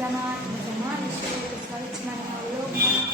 મજામાં છે સ્વાગત છે મારા વ્લોગમાં.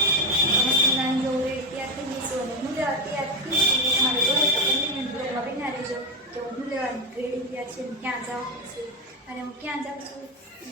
તમે જો તૈયાર થઈ જઈશું અને હું લેવા તૈયાર થઈ તમારે જોઈએ તો કન્ટિન્યુ બ્લોગમાં બના રહેજો કે હું લેવા રેડી થયા છે ક્યાં જવાનું છે અને હું ક્યાં જાઉં છું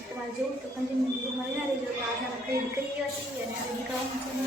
તમારે જોવું તો કન્ટિન્યુ બ્લોગમાં બના રહેજો. તો આજે અમે ખરીદી કરી રહ્યા છીએ અને હવે નીકળવાનું છે મને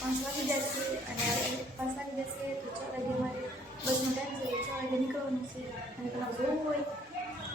5 વાગી જશે અને હવે 5 વાગી જશે તો 6 વાગે અમારે બસનો ટાઈમ છે 6 વાગે નીકળવાનું છે અને તમારે જોવું હોય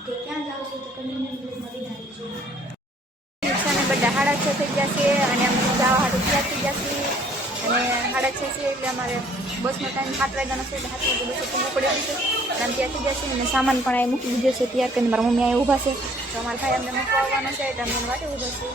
કે ક્યાં જાવ છો તો કન્ટિન્યુ બ્લોગમાં બના રહેજો. બધા 6:30 થઈ જશે અને અમે જવા હાટું તૈયાર થઈ જશે અને 6:30 છે એટલે અમારે બસનો ટાઈમ 7 વાગ્યાનો છે એટલે 7 વાગે બસ પૂરું પડ્યું છે અને ત્યાં થઈ જશે અને સામાન પણ અહીં મૂકી દીધો છે તૈયાર કરીને. મારા મમ્મી અહીં ઊભા છે તો અમારા ભાઈ અમને મૂકવા આવવાનો છે એટલે અમને વાટે ઊભા છે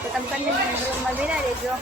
તો તમે કન્ટિન્યુ બ્લોગમાં બના રહેજો.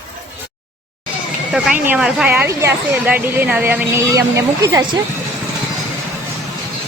તો કાંઈ નહીં અમારા ભાઈ આવી ગયા છે ગાડી લઈને હવે અમે એ અમને મૂકી જશે.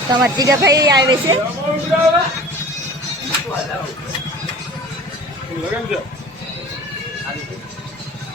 તો અમારા જીગાભાઈ આવે છે.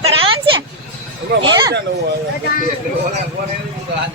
કરાવવાનું છે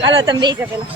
હાલો તમે બેસી પેલા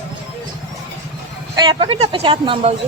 કયા પકડતા પછી હાથમાં અંબાવજો.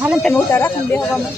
હાલ તમે ઉતાર રાખો બે હવામાં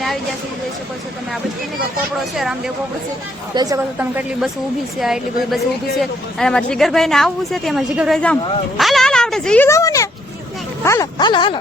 આવી જશે. જોઈ શકો છો તમે આ બસ સ્ટેન્ડ કોપડો છે રામદેવ કોપડો છે જોઈ શકો છો તમે કેટલી બસ ઊભી છે એટલી બધી બસ ઊભી છે અને અમારા જીગરભાઈ ને આવવું છે તેમાં જીગરભાઈ જામ હાલો હાલો આપણે જઈએ જવું ને હાલો હાલો હાલો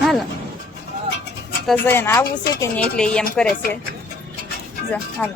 હાલો તો જઈને આવવું છે કે નહીં એટલે એમ કરે છે. હાલો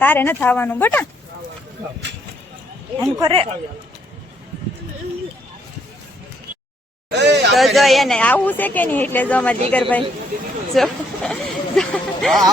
તારે નથી આવવાનું બટા એમ કરે તો જો એને આવું છે કે નહીં એટલે જો અમારા જીગરભાઈ જો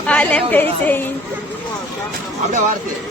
હાલ એમ કહે છે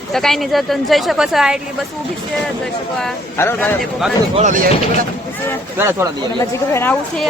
તો કઈ નહીં જો તમે જોઈ શકો છો આ એટલી બસ ઊભી છે જોઈ શકો જીગરભાઈ આવું છે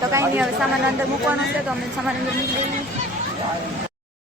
તો કઈ નહીં હવે સામાન અંદર મૂકવાનો છે તો અમે સામાન અંદર મૂકી દઈએ.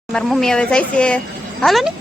મારી મમ્મી હવે જાય છે હાલો ને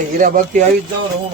હીરા ભક્તિ આવી જ જાવ હું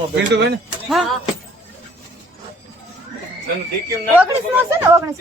હા 19 હાલો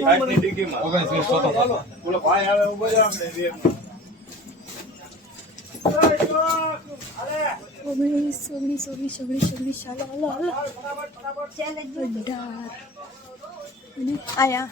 આયા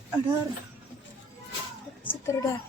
18 17 18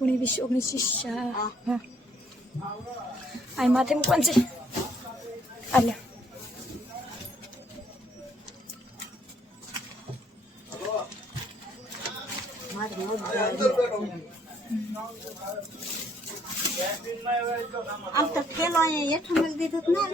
19 હા આ માથે મૂકવાનું છે આલ્યા આમ તો ખેલો અહીંયા હેઠો મેળ દીધો જ ના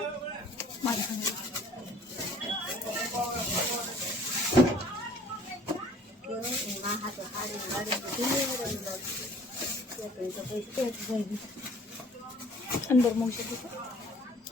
અંદર મૂકજો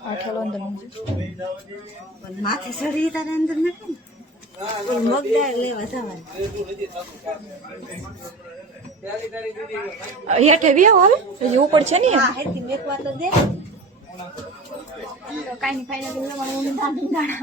આ ઠેલો અંદર મૂકજો માથે ચડી તારે અંદર નાખે ને મગદાળ લેવા જવાનું હેઠે વ્યાવ હવે હજી ઉપર છે ને હા હેથી મેકવા તો દે તો કાંઈ નહીં ફાઇનલ મારી મમ્મી ટીંગાડા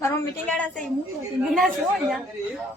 મારા મમ્મી ટીંગાડા છે એ મૂકવું ટીંગાડા છે હોય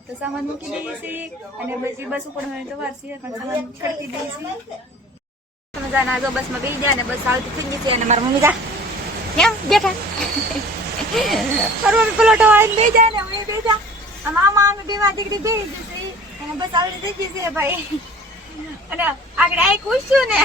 તો સામાન મૂકી દઈએ છીએ અને પછી બસ ઉપર હોય તો વાર છે પણ સામાન ખડકી દઈએ છીએ. તમે જાના જો બસમાં બેસી જાય અને બસ આવતી થઈ ગઈ છે અને મારા મમ્મી જા કેમ બેઠા મારા મમ્મી પલોટો વાળીને બેસી જાય ને અમે બેસા મામા અમે બે માં દીકરી બેસી જશે અને બસ આવડી થઈ ગઈ છે ભાઈ અને આગળ આ પૂછ્યું ને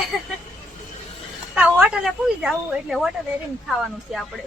હોટલે પૂરી જવું એટલે હોટલે રહીને ખાવાનું છે આપણે.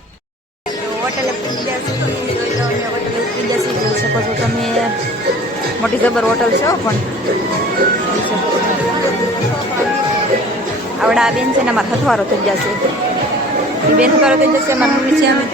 હોટલે પૂરી જશે હોટલે પૂરી જશે જોઈ શકો છો તમે મોટી જબર હોટલ છે પણ આવડા બેન છે ને અમારે હથવારો થઈ જશે એ બેન હથવારો થઈ જશે મારી મમ્મી છે અમે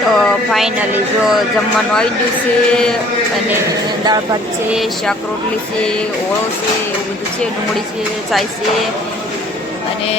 તો ફાઇનલી જો જમવાનું આવી ગયું છે અને દાળ ભાત છે શાક રોટલી છે ઓળો છે એવું બધું છે ડુંગળી છે ચાય છે અને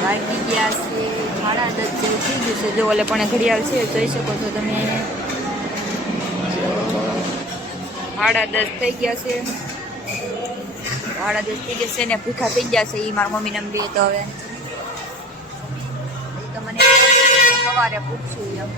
વાગી ગયા છે 10:30 જેવું થઈ ગયું છે જો ઓલે પણ ઘડિયાળ છે જોઈ શકો છો તમે 10:30 થઈ ગયા છે 10:30 થઈ ગયા છે ને ભૂખા થઈ ગયા છે એ મારા મમ્મીને બે તો હવે તો મને સવારે પૂછ્યું એમ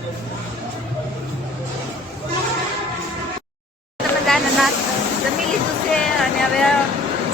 જમી લીધું છે અને હવે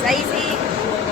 જઈ છે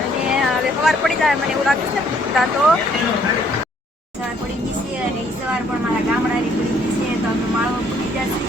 અને હવે સવાર પડી જાય મને એવું લાગે છે તા તો સવાર પડી ગઈ છે અને એ સવાર પણ મારા ગામડાની પડી ગઈ છે તો અમે માળવો પૂરી જશે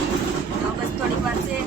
તો બસ થોડીક વાર છે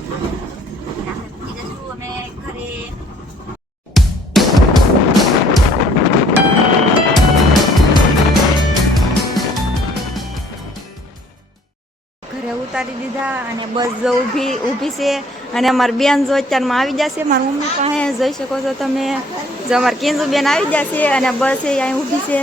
જશું અમે ઘરે ઉતારી દીધા અને બસ જો ઊભી છે અને અમારી બેન જો અત્યારમાં આવી જશે મારી મમ્મી પાસે જોઈ શકો છો તમે જો અમારી કેન્જુ બેન આવી જશે અને બસ એ અહીં ઊભી છે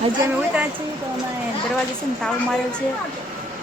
હજી અમે ઉતરા છીએ તો અમારે દરવાજે છે ને તાળું મારેલ છે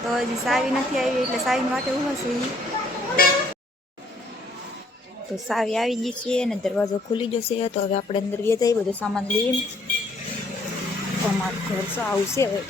તો હજી સાવી નથી આવી એટલે સાવીને વાટે ઊભા છે તો સાવી આવી ગઈ છે અને દરવાજો ખુલી જશે તો હવે આપણે અંદર ગયા જઈએ બધો સામાન લઈને તો અમારું ઘર તો આવશે હવે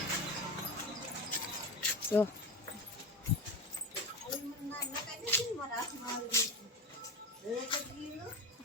તો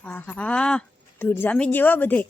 હા ધૂળ જામી ગયો બધે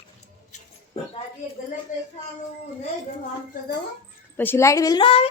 પછી લાઈટ બિલ ન આવે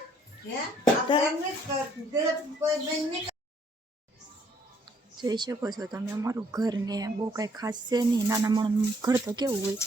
જોઈ શકો છો તમે અમારું ઘર ને બહુ કઈ ખાસ છે નહીં નાના માણસ ઘર તો કેવું હોય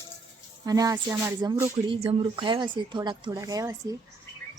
અને આ છે અમારી જમરૂખ આવ્યા છે થોડાક આવ્યા છે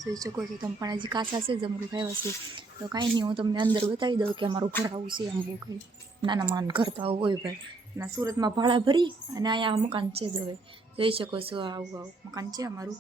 જોઈ શકો છો તમે પણ હજી કાચા છે જમરૂખ આવ્યા છે તો કાંઈ નહીં હું તમને અંદર બતાવી દઉં કે અમારું ઘર આવું છે એમ બહુ કંઈ નાના માણસ ઘર તો આવું હોય ભાઈ ના સુરતમાં ભાડા ભરી અને અહીંયા મકાન છે જ હવે જોઈ શકો છો આવું મકાન છે અમારું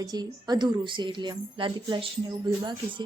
હજી અધૂરું છે એટલે એમ લાદી પ્લાસ્ટર ને એવું બધું બાકી છે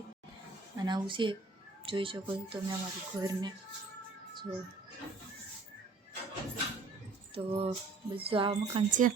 અને આવું છે જોઈ શકો છો તમે અમારું ઘરને જો તો બધું આ મકાન છે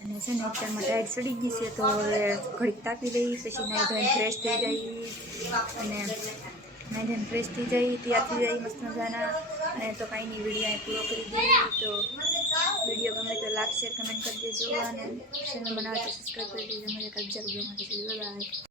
અને છે ને અત્યારમાં ટાઈટ ચડી ગઈ છે તો હવે ઘડીક તાપી લઈ પછી નાઈ ધોઈને ફ્રેશ થઈ જાય અને નાઈ ધોઈને ફ્રેશ થઈ જાય તૈયાર થઈ જાય મસ્ત મજાના અને તો કાંઈ નહીં વિડીયો અહીં પૂરો કરી દઈએ તો વિડીયો ગમે તો લાઈક શેર કમેન્ટ કરી દેજો અને ચેનલ બનાવે તો સબસ્ક્રાઈબ કરી દેજો મને કબજા માટે